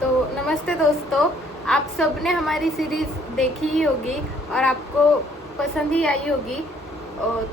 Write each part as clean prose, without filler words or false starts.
तो नमस्ते दोस्तों, आप सब ने हमारी सीरीज़ देखी ही होगी और आपको पसंद ही आई होगी।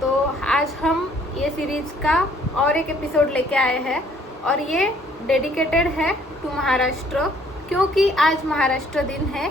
तो आज हम ये सीरीज़ का और एक एपिसोड लेके आए हैं और ये डेडिकेटेड है टू महाराष्ट्र, क्योंकि आज महाराष्ट्र दिन है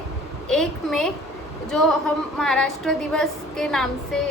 1 मई, जो हम महाराष्ट्र दिवस के नाम से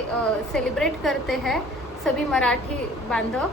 सेलिब्रेट करते हैं सभी मराठी बांधव।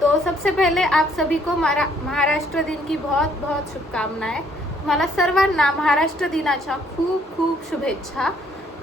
तो सबसे पहिले आप सभी को महाराष्ट्र दिन की बहुत बहुत शुभकामनाएं। मला सर्वांना महाराष्ट्र दिनाच्या खूप खूप शुभेच्छा।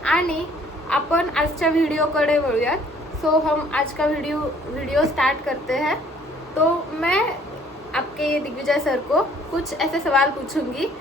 आणि आपण आजच्या व्हिडिओकडे वळूयात। सो हम आज का वीडियो स्टार्ट करते हैं। तो मैं आपके दिग्विजय सर को कुछ ऐसे सवाल पूछूंगी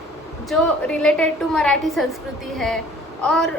जो रिलेटेड टू मराठी संस्कृति है और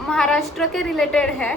महाराष्ट्र के रिलेटेड है।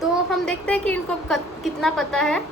तो हम देखते हैं कि इनको कितना पता है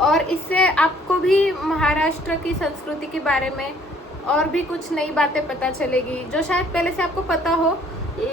और इससे आपको भी महाराष्ट्र की संस्कृति के बारे में और भी कुछ नई बातें पता चलेगी जो शायद पहले से आपको पता हो,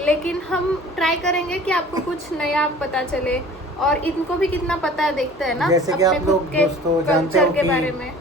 लेकिन हम ट्राई करेंगे कि आपको कुछ नया पता चले और इनको भी कितना पता है देखते हैं ना, जैसे कि आप लोग दोस्तों जानते हो के बारे में।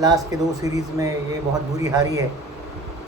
लास्ट के 2 सीरीज़ में ये बहुत बुरी हारी है,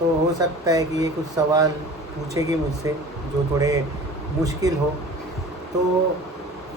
तो हो सकता है कि ये कुछ सवाल पूछेगी मुझसे जो थोड़े मुश्किल हो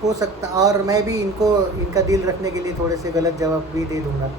हो सकता, और मैं भी इनका दिल रखने के लिए थोड़े से गलत जवाब भी दे दूंगा।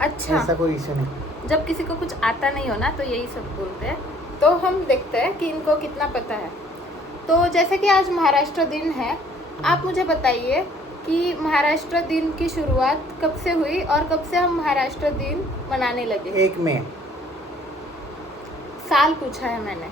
अच्छा, ऐसा कोई इशू नहीं। जब किसी को कुछ आता नहीं हो ना तो यही सब बोलते हैं। तो हम देखते हैं कि इनको कितना पता है। तो जैसे कि आज महाराष्ट्र दिन है, आप मुझे बताइए कि महाराष्ट्र दिन की शुरुआत कब से हुई और कब से हम महाराष्ट्र दिन मनाने लगे। 1 मई। साल पूछा है मैंने।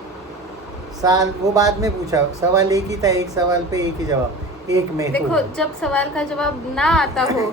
साल वो बाद में पूछा, सवाल एक ही था, एक सवाल पे एक ही जवाब। 1 मई। देखो, जब सवाल का जवाब ना आता हो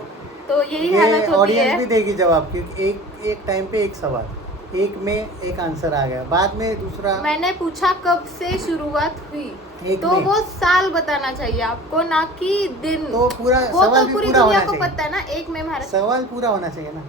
तो यही हालत होती है। ऑडियंस भी देगी जवाब, क्योंकि एक टाइम पे एक सवाल, 1 में एक आंसर आ गया, बाद में दूसरा। मैंने पूछा कब से शुरुआत हुई, तो में। वो साल बताना चाहिए आपको, ना कि दिन। तो पूरा वो सवाल तो भी पूरी पूरा दुनिया होना को चाहिए। पता है ना, 1 मई महाराष्ट्र। सवाल पूरा होना चाहिए ना।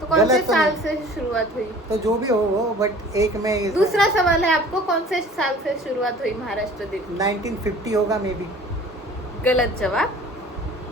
तो कौन से गलत तो साल नहीं। से शुरुआत हुई? तो जो भी हो वो, बट 1 में। दूसरा सवाल है आपको, कौन से साल से शुरुआत हुई महाराष्ट्र दिन? 1950 होगा मे बी। गलत जवाब।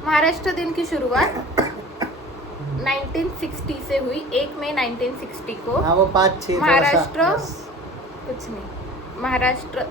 महाराष्ट्र दिन की शुरुआत 1960 से हुई। 1 मई 1960 को। हाँ, वो 5-6 महाराष्ट्र कुछ नहीं, महाराष्ट्र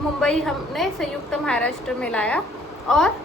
मुंबई हमने संयुक्त महाराष्ट्र में लाया और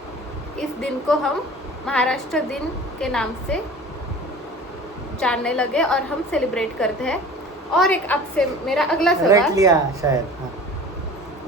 इस दिन को हम महाराष्ट्र दिन के नाम से जानने लगे और हम सेलिब्रेट करते हैं। और एक आपसे मेरा अगला रट सवाल। लिया शायद। हाँ,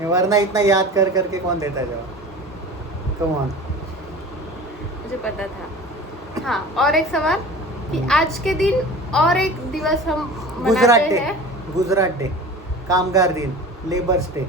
वरना इतना याद कर करके कौन देता है जवाब? Come on. मुझे पता था। हाँ, और एक सवाल कि आज के दिन और एक दिवस हम मनाते हैं। गुजरात डे, कामगार दिन, लेबर्स डे।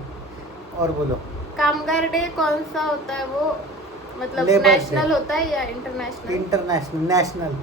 और बोलो। कामगार डे कौन सा होता है वो? मतलब नेशनल होता है या इंटरनेशनल? इंटरनेशनल। नेशनल।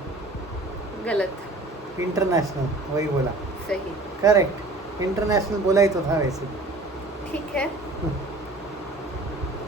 गलत। इंटरनेशनल, वही बोला। सही। करेक्ट, इंटरनेशनल बोला ही तो था वैसे। ठीक है,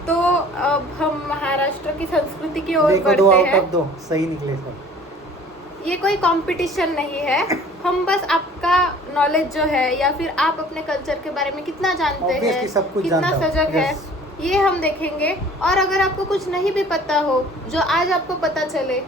तो अब हम महाराष्ट्र की संस्कृति की ओर देखो, 2 बढ़ते आउट ऑफ हैं। 2 सही निकले सब। ये कोई कंपटीशन नहीं है, हम बस आपका नॉलेज जो है या फिर आप अपने कल्चर के बारे में कितना जानते Obviously हैं, सब कुछ कितना जानता हूँ। सजग है, Yes. ये हम देखेंगे। और अगर आपको कुछ नहीं भी पता हो जो आज आपको पता चले,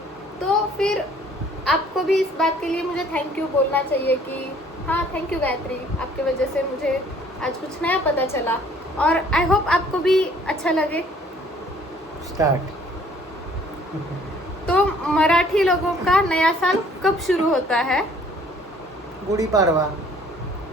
तो फिर आपको भी इस बात के लिए मुझे थैंक यू बोलना चाहिए कि हाँ, थैंक यू गायत्री, आपके वजह से मुझे आज कुछ नया पता चला और आई होप आपको भी अच्छा लगे। स्टार्ट। तो मराठी लोगों का नया साल कब शुरू होता है? गुड़ी पाड़वा।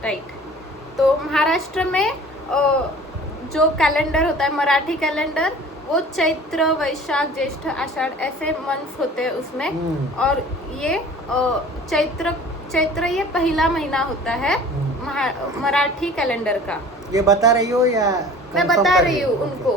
राइट। तो महाराष्ट्र में जो कैलेंडर होता है, मराठी कैलेंडर, वो चैत्र, वैशाख, ज्येष्ठ, आषाढ़ ऐसे मंथ्स होते हैं उसमें। और ये चैत्र ये पहला महीना होता है मराठी कैलेंडर का। ये बता रही हो या मैं confirm बता कर रही हूँ हो? उनको।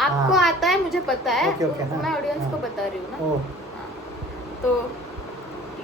आपको हाँ। आता है, मुझे पता है। ओके, हाँ, मैं ऑडियंस हाँ। को बता रही हूँ ना। ओह, हाँ। तो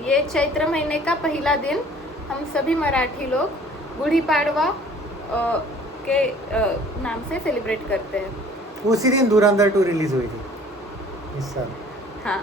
ये चैत्र महीने का पहला दिन हम सभी मराठी लोग गुड़ी पाड़वा के नाम से सेलिब्रेट करते हैं। उसी दिन धुरंधर 2 रिलीज हुई थी इस साल। हाँ।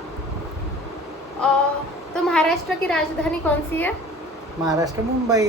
तो महाराष्ट्र की राजधानी कौन सी है? महाराष्ट्र, मुंबई।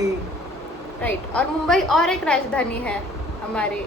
राइट। और मुंबई और एक राजधानी है हमारी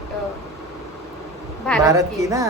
भारत की ना।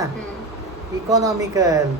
इकोनॉमिकल,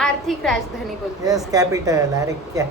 आर्थिक राजधानी बोलते हैं। Yes, capital. अरे क्या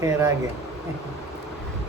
खैर आ गया।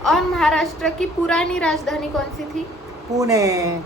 और महाराष्ट्र की पुरानी राजधानी कौन सी थी? पुणे।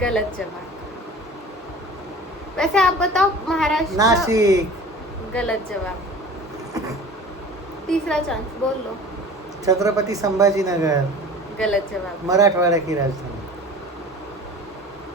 गलत जवाब। वैसे आप बताओ महाराष्ट्र। नासिक। गलत जवाब। तीसरा चांस, बोल लो। छत्रपति संभाजीनगर। गलत जवाब। मराठवाड़ा की राजधानी।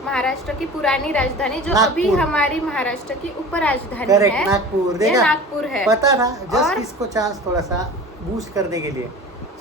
महाराष्ट्र की पुरानी राजधानी जो नागपुर। अभी हमारी महाराष्ट्र की उपराजधानी करेक्ट, है, नागपुर। ये देखा, नागपुर है। पता था, जस्ट और इसको चांस थोड़ा सा बूस्ट करने के लिए।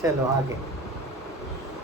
चलो आगे।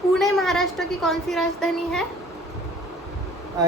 पुणे महाराष्ट्र की कौन सी राजधानी है?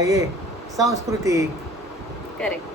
ये सांस्कृतिक। करेक्ट।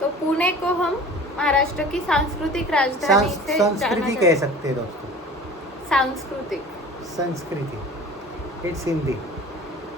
तो पुणे को हम महाराष्ट्र की सांस्कृतिक राजधानी से जाना संस्कृति जाता कह है। सकते हैं दोस्तों। सांस्कृतिक। संस्कृति, इट्स हिंदी।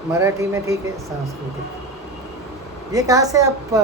मराठी में ठीक है, सांस्कृतिक। ये कहाँ से आप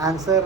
आंसर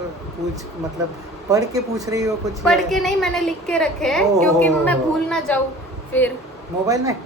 मतलब पढ़ के पूछ रही हो कुछ? पढ़ के नहीं, मैंने लिख के रखे हैं ओह। क्योंकि मैं भूल ना जाऊँ फिर। मोबाइल में?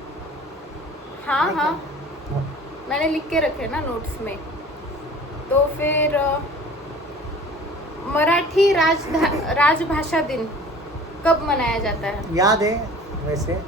हाँ नहीं हाँ, क्या? मैंने लिख के रखे ना नोट्स में। तो फिर मराठी राजभाषा दिन कब मनाया जाता है? याद है वैसे,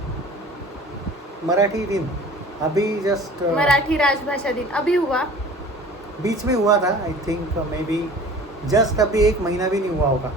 मराठी दिन अभी जस्ट मराठी राजभाषा दिन अभी हुआ? बीच में हुआ था, I think may be just अभी 1 महीना भी नहीं हुआ होगा।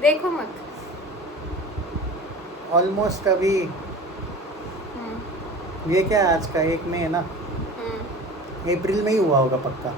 देखो मत। ऑलमोस्ट अभी ये क्या आज का 1 मई है ना, अप्रैल में ही हुआ होगा पक्का।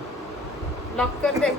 लॉक कर दे।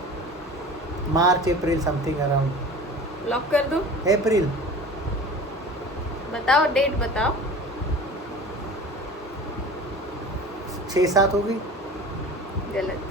मार्च अप्रैल समथिंग अराउंड। लॉक कर दो। अप्रैल। बताओ, डेट बताओ। 6-7 होगी। गलत।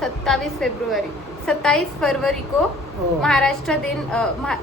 27 फरवरी 27 फरवरी को ओह। महाराष्ट्र दिन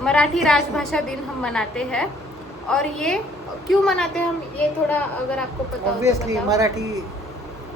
मराठी राजभाषा दिन हम मनाते हैं। और ये क्यों मनाते हैं हम, ये थोड़ा अगर आपको पता हो तो ऑब्वियसली बताओ। मराठी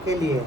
के लिए।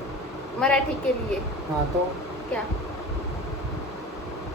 मराठी के लिए। हाँ तो क्या?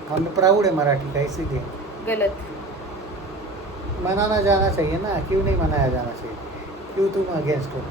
हमें प्राउड है मराठी का, इसीलिए। गलत। मनाना जाना चाहिए ना, क्यों नहीं मनाया जाना चाहिए? क्यों तुम अगेंस्ट हो?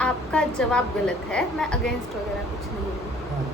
आपका जवाब गलत है, मैं अगेंस्ट वगैरह कुछ नहीं हूँ। हाँ।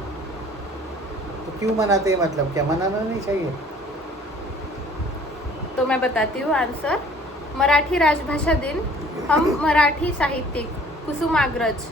तो क्यों मनाते हैं, मतलब क्या मनाना नहीं चाहिए? तो मैं बताती हूँ आंसर। मराठी राजभाषा दिन हम मराठी साहित्यिक कुसुमाग्रज,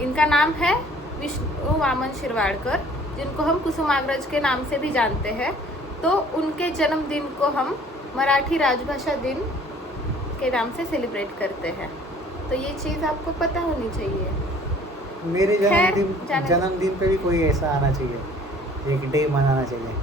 इनका नाम है विष्णु वामन शिरवाडकर, जिनको हम कुसुमाग्रज के नाम से भी जानते हैं, तो उनके जन्मदिन को हम मराठी राजभाषा दिन के नाम से सेलिब्रेट करते हैं। तो ये चीज़ आपको पता होनी चाहिए। मेरे खैर, जन्मदिन पे भी कोई ऐसा आना चाहिए, एक डे मनाना चाहिए।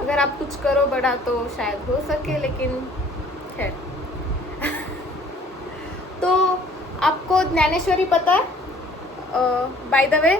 अगर आप कुछ करो बड़ा तो शायद हो सके, लेकिन खैर। तो आपको ज्ञानेश्वरी पता है? बाय द वे,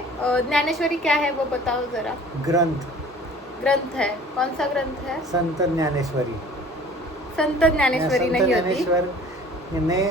ज्ञानेश्वरी क्या है वो बताओ जरा। ग्रंथ है। कौन सा ग्रंथ है? संत ज्ञानेश्वरी। संत ज्ञानेश्वरी नहीं होती। ज्ञानेश्वर ने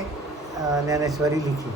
ज्ञानेश्वरी लिखी,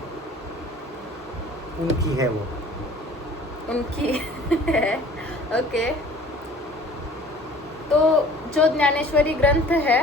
उनकी है वो। उनकी है। ओके। तो जो ज्ञानेश्वरी ग्रंथ है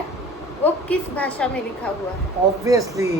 वो किस भाषा में लिखा हुआ है? ऑब्वियसली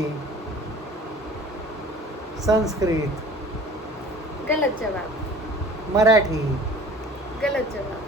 संस्कृत। गलत जवाब। मराठी। गलत जवाब।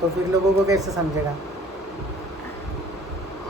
तो फिर लोगों को कैसे समझेगा?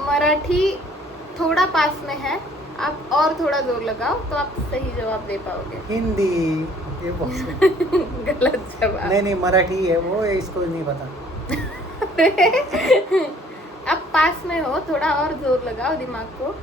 मराठी थोड़ा पास में है, आप और थोड़ा जोर लगाओ तो आप सही जवाब दे पाओगे। हिंदी। ये गलत जवाब। नहीं मराठी है वो, इसको नहीं पता। आप पास में हो, थोड़ा और जोर लगाओ दिमाग को।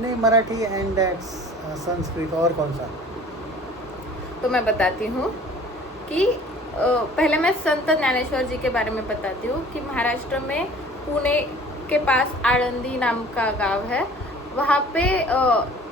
नहीं, मराठी एंड संस्कृत, और कौन सा? तो मैं बताती हूँ कि पहले मैं संत ज्ञानेश्वर जी के बारे में बताती हूँ कि महाराष्ट्र में पुणे के पास आळंदी नाम का गांव है, वहाँ पे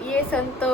ये संत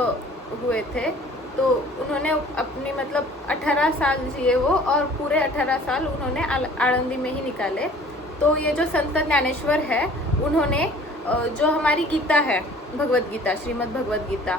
हुए थे। तो उन्होंने अपनी मतलब 18 साल जिए वो, और पूरे 18 साल उन्होंने आळंदी में ही निकाले। तो ये जो संत ज्ञानेश्वर है, उन्होंने जो हमारी गीता है, भगवत गीता, श्रीमद् भगवत गीता,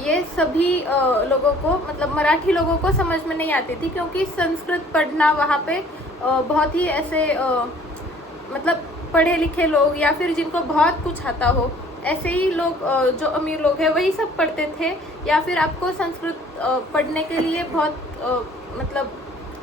ये सभी लोगों को मतलब मराठी लोगों को समझ में नहीं आती थी, क्योंकि संस्कृत पढ़ना वहाँ पे बहुत ही ऐसे मतलब पढ़े लिखे लोग या फिर जिनको बहुत कुछ आता हो, ऐसे ही लोग जो अमीर लोग हैं वही सब पढ़ते थे। या फिर आपको संस्कृत पढ़ने के लिए बहुत मतलब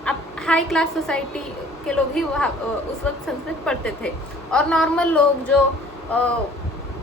आप हाई क्लास सोसाइटी के लोग ही वहाँ उस वक्त संस्कृत पढ़ते थे, और नॉर्मल लोग जो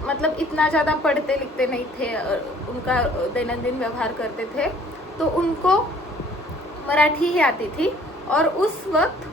मतलब इतना ज़्यादा पढ़ते लिखते नहीं थे, उनका दैनंदिन व्यवहार करते थे, तो उनको मराठी ही आती थी। और उस वक्त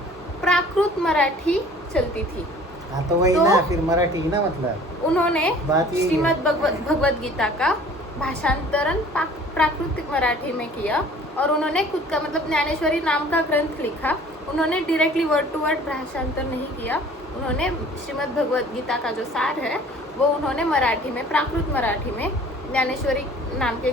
प्राकृत मराठी चलती थी। हाँ तो वही तो ना, फिर मराठी ही ना, मतलब उन्होंने बात यही है। श्रीमद् भगवद गीता का भाषांतरण प्राकृतिक मराठी में किया, और उन्होंने खुद का मतलब ज्ञानेश्वरी नाम का ग्रंथ लिखा। उन्होंने डायरेक्टली वर्ड टू वर्ड भाषांतर नहीं किया, उन्होंने श्रीमद् भगवद गीता का जो सार है वो उन्होंने मराठी में, प्राकृत मराठी में ज्ञानेश्वरी नाम के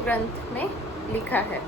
ग्रंथ में लिखा है।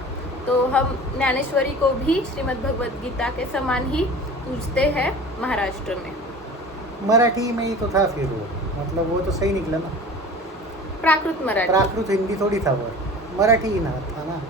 तो हम ज्ञानेश्वरी को भी श्रीमद् भगवद गीता के समान ही पूजते हैं महाराष्ट्र में। मराठी में ही तो था फिर वो, मतलब वो तो सही निकला ना। प्राकृत मराठी, प्राकृत हिंदी थोड़ी था वो, मराठी ही ना था ना,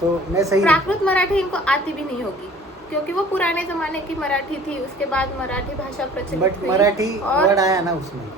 तो मैं सही। प्राकृत मराठी इनको आती भी नहीं होगी, क्योंकि वो पुराने जमाने की मराठी थी, उसके बाद मराठी भाषा प्रचलित बट हुई। मराठी और वर्ड आया ना उसमें।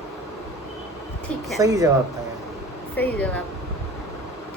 ठीक है, सही जवाब था यार। सही जवाब।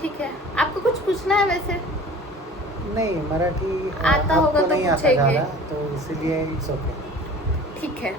ठीक है, आपको कुछ पूछना है वैसे? नहीं, मराठी आता आपको होगा तो नहीं आता पूछेंगे। ज़्यादा, तो इसलिए इट्स ओके। ठीक है।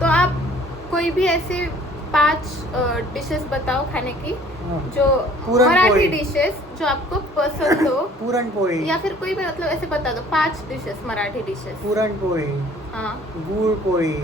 तो आप कोई भी ऐसे 5 डिशेस बताओ खाने की, जो पूरन मराठी पोळी। डिशेस जो आपको पसंद हो, पुरणपोळी, या फिर कोई भी मतलब ऐसे बता दो 5 डिशेस मराठी डिशेस। पुरणपोळी, हाँ, गुड़ पोळी,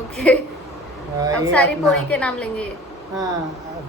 ओके। अब ये सारी अपना, पोळी के नाम लेंगे। हाँ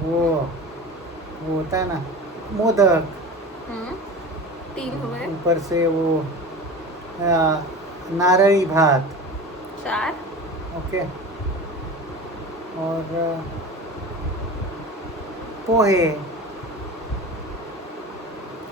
वो होता है ना, मोदक, 3 हुए। ऊपर से वो नारळी भात, 4। ओके, और पोहे।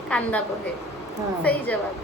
कांदा पोहे, हाँ, सही जवाब।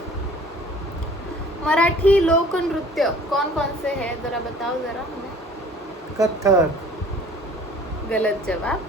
मराठी लोक नृत्य कौन कौन से है, जरा बताओ जरा हमें। कथक, गलत जवाब।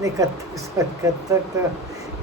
नहीं कथक, कथक तो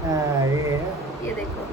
ये है। ये देखो,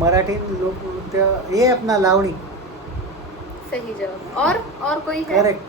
मराठी लोक नृत्य, ये अपना लावणी। सही जवाब। और कोई है? करेक्ट,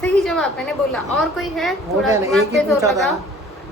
सही जवाब मैंने बोला। और कोई है? हो थोड़ा गया ना, दिमाग एक ही पे जोर पूछा था लगाओ। ना।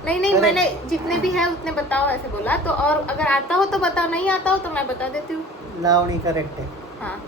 नहीं नहीं, Correct. मैंने जितने भी है उतने बताओ ऐसे बोला। तो और अगर आता हो तो बताओ, नहीं आता हो तो मैं बता देती हूँ। लावणी करेक्ट है, हाँ।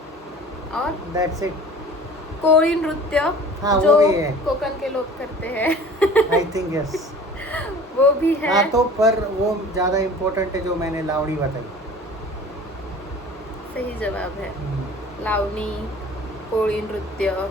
और दैट्स इट। कोळी नृत्य, हाँ, जो वो भी है। कोकण के लोग करते हैं आई थिंक यस। वो भी है। हाँ तो पर वो ज़्यादा इम्पोर्टेंट है जो मैंने लावणी बताई। सही जवाब है लावणी, कोळी नृत्य,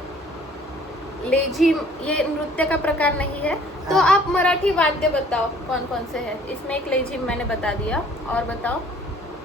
लेझिम ये नृत्य का प्रकार नहीं है। तो हाँ। आप मराठी वाद्य बताओ कौन कौन से हैं। इसमें एक लेझिम मैंने बता दिया, और बताओ।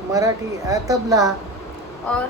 मराठी तबला, और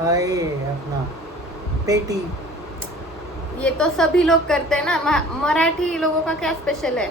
ये अपना पेटी। ये तो सभी लोग करते हैं ना, मराठी लोगों का क्या स्पेशल है?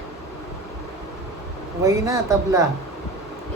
वही ना तबला।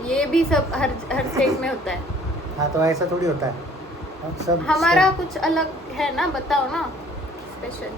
ये भी सब हर स्टेट में होता है। हाँ तो ऐसा थोड़ी होता है, अब सब हमारा कुछ अलग है ना, बताओ ना स्पेशल।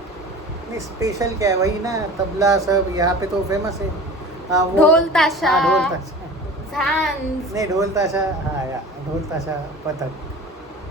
नहीं, स्पेशल क्या है, वही ना तबला सब यहाँ पे तो फेमस है। वो ढोल ताशा, हाँ, ढोल ताशा झांज, नहीं, ढोल ताशा, हाँ या ढोल ताशा, पथक।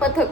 पथक।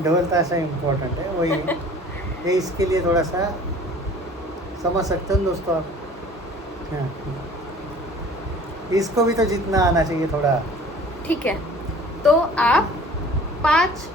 ढोल ताशा इम्पोर्टेंट है, वही है। ये इसके लिए थोड़ा सा समझ सकते हो दोस्तों आप। हाँ, इसको भी तो जितना आना चाहिए थोड़ा। ठीक है, तो आप 5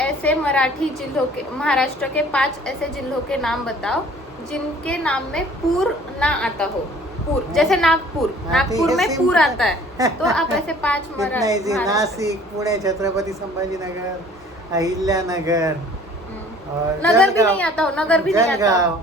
ऐसे मराठी जिलों के, महाराष्ट्र के 5 ऐसे जिलों के नाम बताओ जिनके नाम में पूर ना आता हो। पूर जैसे नागपुर, हाँ, नागपुर ठीक है, में पूर सिंपल। आता है। तो आप ऐसे 5 कितना इजी, नासिक, पुणे, छत्रपति संभाजीनगर, अहिल्यानगर, और नगर भी जलगांव। नहीं आता हो, नगर भी नहीं आता जलगांव, हो।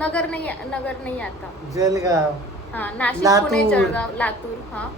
नगर नहीं आता। जलगांव, हाँ, नाशिक, लातूर। पुणे, जळगाव, लातूर। हाँ,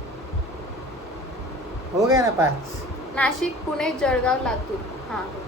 हो गया ना 5। नाशिक, पुणे, जळगाव, लातूर। हाँ, हो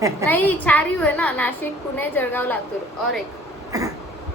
गया। नहीं, 4 ही हुए ना, नाशिक, पुणे, जळगाव, लातूर, और एक।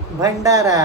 भंडारा।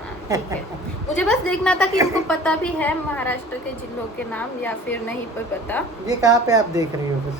हाँ, ठीक है। मुझे बस देखना था कि इनको पता भी है महाराष्ट्र के जिलों के नाम या फिर नहीं पर पता। ये कहाँ पे आप देख रही हो कुछ?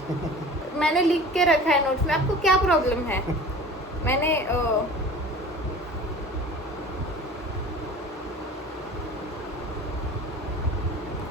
मैंने लिख के रखा है नोट्स में। आपको क्या प्रॉब्लम है? मैंने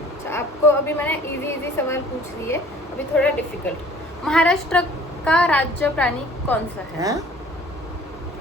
अच्छा, आपको अभी मैंने इजी सवाल पूछ लिए, अभी थोड़ा डिफिकल्ट। महाराष्ट्र का राज्य प्राणी कौन सा है? हाँ?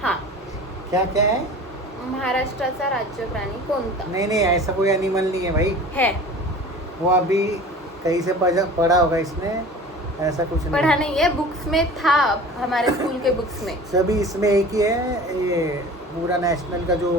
हाँ, क्या क्या है? महाराष्ट्राचा राज्य प्राणी कोणता नहीं नहीं, ऐसा कोई एनिमल नहीं है भाई, है? वो अभी कहीं से पढ़ा होगा इसने, ऐसा कुछ नहीं पढ़ा नहीं है, बुक्स में था, हमारे स्कूल के बुक्स में। सभी इसमें एक ही है, ये पूरा नेशनल का जो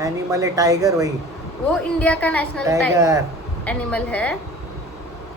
एनिमल है टाइगर, वही वो इंडिया का नेशनल टाइगर। एनिमल है।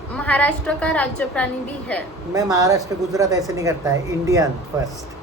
महाराष्ट्र का राज्य प्राणी भी है। मैं महाराष्ट्र गुजरात ऐसे नहीं करता है, इंडियन फर्स्ट।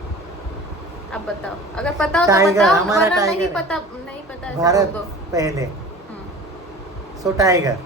अब बताओ, अगर पता हो तो टाइगर, बताओ, हमारा वरना टाइगर नहीं है। पता, नहीं पता ऐसा भारत बोल दो। पहले, हम्म। सो टाइगर।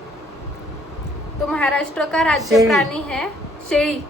तो महाराष्ट्र का राज्य शेळी। प्राणी है शेळी।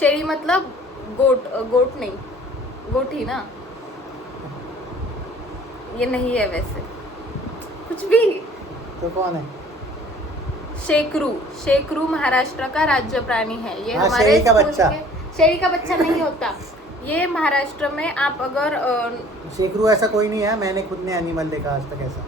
शेळी मतलब गोट, गोट नहीं, गोट ही ना, ये नहीं है वैसे, कुछ भी। तो कौन है? शेकरू। शेकरू महाराष्ट्र का राज्य प्राणी है। ये हाँ, हमारे शेळी का स्कूल बच्चा। शेळी का बच्चा नहीं होता। ये महाराष्ट्र में आप अगर शेकरू ऐसा कोई नहीं है, मैंने खुद ने एनिमल देखा आज तक ऐसा।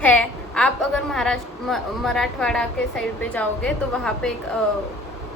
है, आप अगर महाराष्ट्र मराठवाड़ा के साइड पे जाओगे तो वहाँ पे एक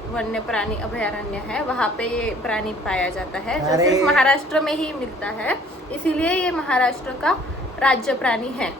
वन्य प्राणी अभयारण्य है, वहाँ पे ये प्राणी पाया जाता है, जो अरे। सिर्फ महाराष्ट्र में ही मिलता है, इसीलिए ये महाराष्ट्र का राज्य प्राणी है।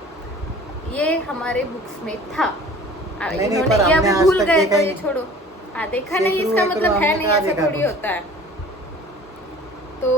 ये हमारे बुक्स में था। नहीं, इन्होंने पर ये हमने अभी आज भूल तक गए देखा तो ही ये नहीं। छोड़ो। हाँ, देखा नहीं शेकरू इसका वेकरू मतलब है हमने नहीं, कहाँ ऐसा देखा थोड़ी कुछ? होता है। तो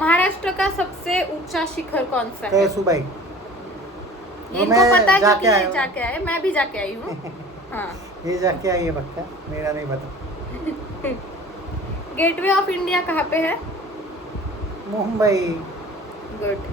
महाराष्ट्र का सबसे ऊंचा शिखर कौन सा है? सुबाई। ये वो इनको मैं पता है जाके क्योंकि ये आया हूँ। जाके आए, मैं भी जाके आई हूँ। हाँ। ये जाके आई है पक्का, मेरा नहीं पता। गेटवे ऑफ इंडिया कहाँ पे है? मुंबई। गुड।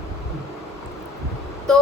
तो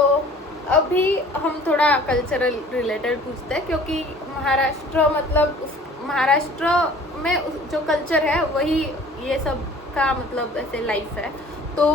अभी हम थोड़ा कल्चरल रिलेटेड पूछते हैं, क्योंकि महाराष्ट्र मतलब महाराष्ट्र में जो कल्चर है वही ये सब का मतलब ऐसे लाइफ है। तो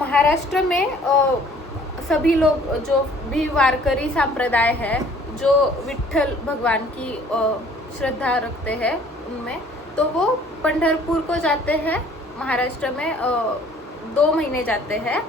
महाराष्ट्र में सभी लोग जो भी वारकरी संप्रदाय है, जो विठ्ठल भगवान की श्रद्धा रखते हैं उनमें, तो वो पंढरपुर को जाते हैं। महाराष्ट्र में 2 महीने जाते हैं।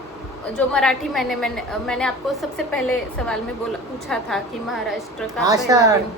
जो मराठी मैंने आपको सबसे पहले सवाल में पूछा था कि महाराष्ट्र का पहला आषाढ़। दिन,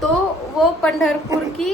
तो वो पंढरपुर की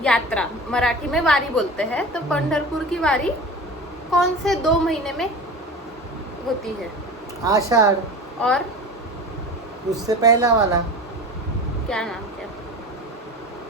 यात्रा, मराठी में वारी बोलते हैं, तो पंढरपुर की वारी कौन से 2 महीने में होती है? आषाढ़। और उससे पहला वाला क्या नाम क्या?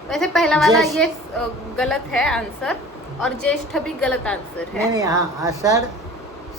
वैसे पहला वाला ज्येष्ठ। ये गलत है आंसर, और ज्येष्ठ भी गलत आंसर नहीं है। नहीं, हाँ, आषाढ़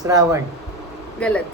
श्रावण। गलत,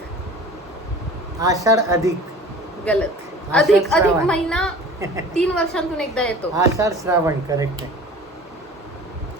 आषाढ़ अधिक। गलत। आषाढ अधिक श्रावण। महिना 3 वर्षांतून एकदा येतो। आषाढ़ श्रावण करेक्ट है।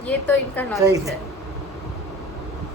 ये तो इनका नॉलेज चैत्र। है।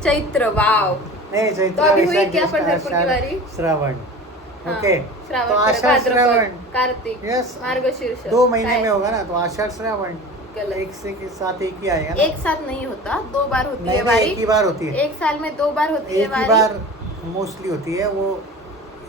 चैत्र, वाव। नहीं, चैत्र तो अभी हुई वैशाख क्या ज्येष्ठ, पंढरपुर की आषाढ़ वारी? श्रावण। हाँ, ओके, श्रावण, तो आषाढ़ भाद्रपद, श्रावण कार्तिक, यस, मार्गशीर्ष 2 महीने काय? में होगा ना, तो आषाढ़ श्रावण गलत। एक से के साथ एक ही आएगा ना। एक साथ नहीं होता, 2 बार होती नहीं है नहीं, वारी। एक ही बार होती है, एक साल में 2 बार होती है एक ही वारी। बार मोस्टली होती है वो,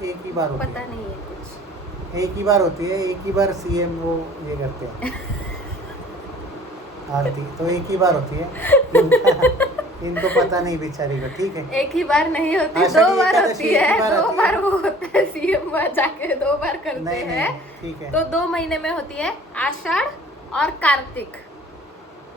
एक ही बार होती पता है, नहीं है कुछ। एक ही बार होती है, एक ही बार सीएम वो ये करते हैं आरती, तो एक ही बार होती है। इनको पता नहीं बेचारी को, ठीक है। एक ही बार नहीं होती, आषाढ़ी 2 बार एकादशी होती एक ही है। बार 2 आती है। बार वो होता है, सीएम वहाँ जाके 2 बार करते नहीं हैं। नहीं, ठीक है। तो 2 महीने में होती है आषाढ़ और कार्तिक।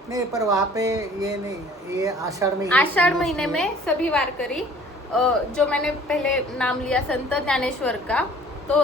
नहीं, पर वहाँ पे ये नहीं, ये आषाढ़ में ही आषाढ़ mostly महीने है। में सभी वारकरी, जो मैंने पहले नाम लिया संत ज्ञानेश्वर का, तो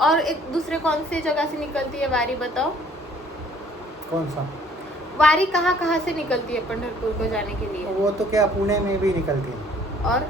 और एक दूसरे कौन से जगह से निकलती है वारी, बताओ? कौन सा? वारी कहाँ से निकलती है पंढरपुर को जाने के लिए? वो तो क्या पुणे में भी निकलती है, और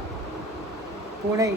पुणे ही।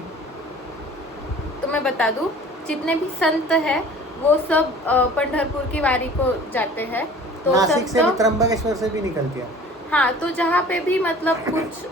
तो मैं बता दूं, जितने भी संत है वो सब पंढरपुर की वारी को जाते हैं। तो नासिक से भी, संत, त्र्यंबकेश्वर से भी निकलती है। हाँ, तो जहाँ पे भी मतलब कुछ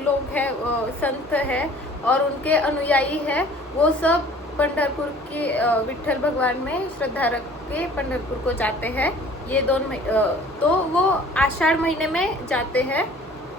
लोग हैं, संत है और उनके अनुयायी है, वो सब पंढरपुर के विठ्ठल भगवान में श्रद्धा रख के पंढरपुर को जाते हैं। ये तो वो आषाढ़ महीने में जाते हैं,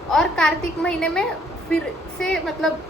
और कार्तिक महीने में फिर से मतलब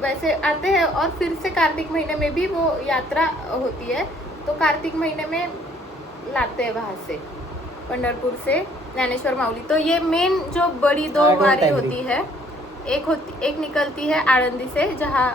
वैसे आते हैं, और फिर से कार्तिक महीने में भी वो यात्रा होती है। तो कार्तिक महीने में लाते हैं वहाँ से, पंढरपुर से ज्ञानेश्वर माउली। तो ये मेन जो बड़ी 2 I don't वारी agree. होती है, एक निकलती है आळंदी से, जहाँ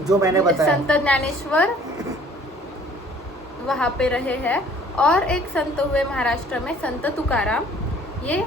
जो मैंने बताया। संत ज्ञानेश्वर वहाँ पे रहे हैं, और एक संत हुए महाराष्ट्र में, संत तुकाराम, ये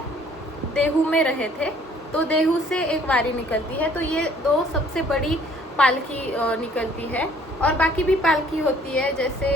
देहू में रहे थे। तो देहू से एक वारी निकलती है। तो ये 2 सबसे बड़ी पालकी निकलती है। और बाकी भी पालकी होती है, जैसे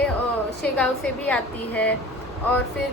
शेगांव से भी आती है, और फिर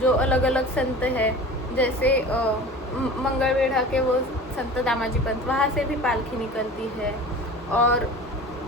जो अलग अलग संत है, जैसे मंगलवेढ़ा के वो संत दामाजी पंत, वहाँ से भी पालकी निकलती है। और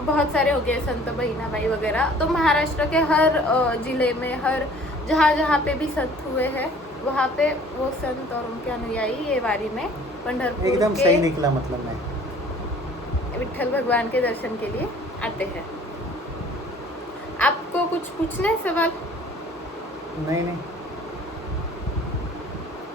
बहुत सारे हो गए संत बहिनाबाई वगैरह। तो महाराष्ट्र के हर ज़िले में, हर जहाँ जहाँ पे भी संत हुए हैं, वहाँ पे वो संत और उनके अनुयायी ये वारी में पंढरपुर एकदम के सही निकला, मतलब मैं विठल भगवान के दर्शन के लिए आते हैं। आपको कुछ पूछना है सवाल? नहीं,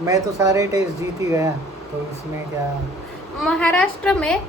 मैं तो सारे टेस्ट जीत ही गया, तो इसमें क्या। महाराष्ट्र में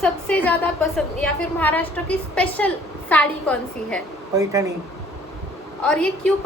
सबसे ज़्यादा पसंद या फिर महाराष्ट्र की स्पेशल साड़ी कौन सी है? पैठणी। और ये क्यों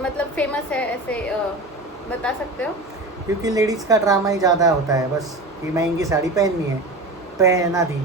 मतलब फेमस है, ऐसे बता सकते हो? क्योंकि लेडीज़ का ड्रामा ही ज़्यादा होता है, बस कि महंगी साड़ी पहननी है, पहना दी,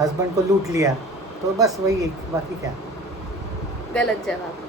हस्बैंड को लूट लिया, तो बस वही एक, बाकी क्या। गलत जवाब।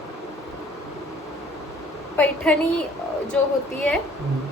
पैठणी जो होती है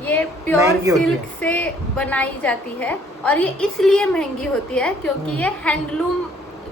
ये प्योर महंगी होती सिल्क है। से बनाई जाती है, और ये इसलिए महंगी होती है क्योंकि ये हैंडलूम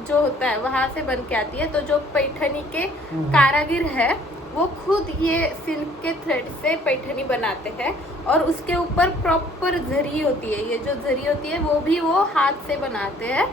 जो होता है वहाँ से बन के आती है। तो जो पैठणी के कारागिर है वो खुद ये सिल्क के थ्रेड से पैठणी बनाते हैं, और उसके ऊपर प्रॉपर जरी होती है। ये जो जरी होती है वो भी वो हाथ से बनाते हैं।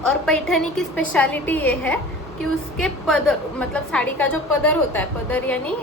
और पैठणी की स्पेशलिटी ये है कि उसके पदर, मतलब साड़ी का जो पदर होता है, पदर यानी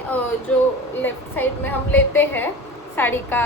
जो लेफ्ट साइड में हम लेते हैं साड़ी का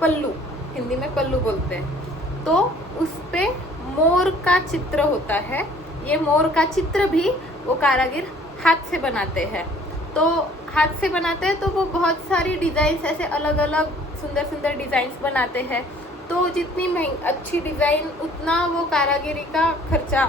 पल्लू, हिंदी में पल्लू बोलते हैं, तो उस पे मोर का चित्र होता है। ये मोर का चित्र भी वो कारागिर हाथ से बनाते हैं। तो हाथ से बनाते हैं तो वो बहुत सारी डिज़ाइंस, ऐसे अलग अलग सुंदर सुंदर डिज़ाइंस बनाते हैं। तो जितनी अच्छी डिज़ाइन उतना वो कारागिरी का खर्चा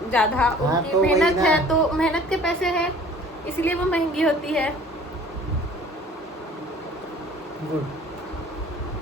ज़्यादा। हाँ, उनकी तो मेहनत वही है, ना। तो मेहनत के पैसे हैं, इसलिए वो महंगी होती है। गुड,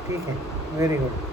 ठीक है, वेरी गुड।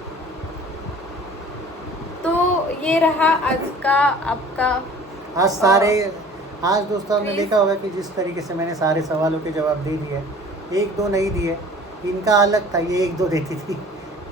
तो ये रहा आज का आपका आज दोस्तों आपने प्लीज। देखा होगा कि जिस तरीके से मैंने सारे सवालों के जवाब दे दिए, 1-2 नहीं दिए, इनका अलग था, ये 1-2 देती थी।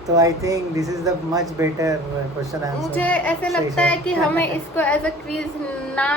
तो I think this is the much better question answer. मुझे ऐसे लगता है कि हमें इसको एज अ क्विज ना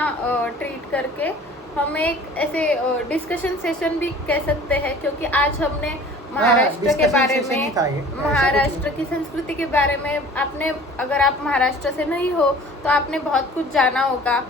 ट्रीट करके हम एक ऐसे डिस्कशन सेशन भी कह सकते हैं, क्योंकि आज हमने महाराष्ट्र के बारे में, महाराष्ट्र की संस्कृति के बारे में आपने, अगर आप महाराष्ट्र से नहीं हो तो आपने बहुत कुछ जाना होगा।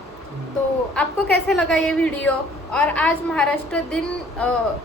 तो आपको कैसे लगा ये वीडियो? और आज महाराष्ट्र दिन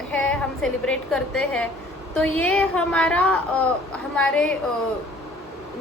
है, हम सेलिब्रेट करते हैं, तो ये हमारा हमारे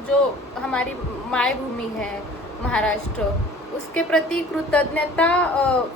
जो हमारी मायभूमि है महाराष्ट्र, उसके प्रति कृतज्ञता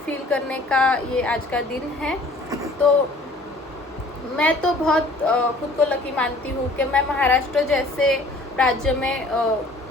फील करने का ये आज का दिन है। तो मैं तो बहुत खुद को लकी मानती हूँ कि मैं महाराष्ट्र जैसे राज्य में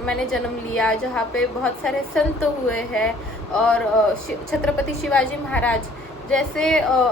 मैंने जन्म लिया, जहाँ पे बहुत सारे संत हुए हैं, और छत्रपति शिवाजी महाराज जैसे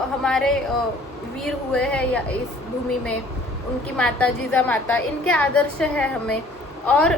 हमारे वीर हुए हैं या इस भूमि में, उनकी माता जीजा माता, इनके आदर्श है हमें। और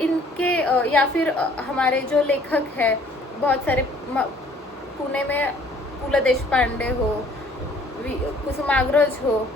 इनके या फिर हमारे जो लेखक हैं बहुत सारे, पुणे में पु ल देशपांडे हो, कुसुमाग्रज हो,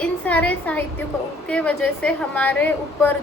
इन सारे साहित्यों के वजह से हमारे ऊपर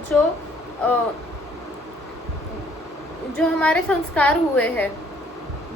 जो हमारे संस्कार हुए हैं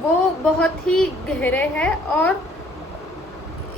वो बहुत ही गहरे हैं, और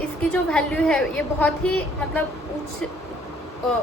इसकी जो वैल्यू है ये बहुत ही मतलब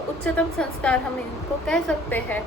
उच्चतम संस्कार हम इनको कह सकते हैं।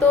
तो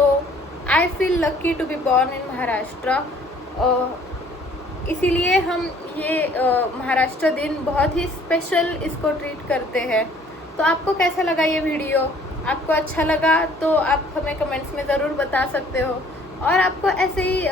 I feel lucky to be born in Maharashtra. इसीलिए हम ये महाराष्ट्र दिन बहुत ही स्पेशल इसको ट्रीट करते हैं। तो आपको कैसा लगा ये वीडियो? आपको अच्छा लगा तो आप हमें कमेंट्स में ज़रूर बता सकते हो, और आपको ऐसे ही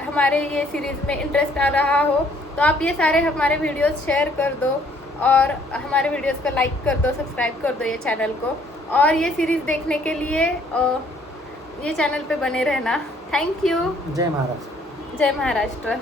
हमारे ये सीरीज़ में इंटरेस्ट आ रहा हो तो आप ये सारे हमारे वीडियोस शेयर कर दो, और हमारे वीडियोस को लाइक कर दो, सब्सक्राइब कर दो ये चैनल को, और ये सीरीज़ देखने के लिए ये चैनल पे बने रहना। Thank you. जय महाराष्ट्र। जय महाराष्ट्र।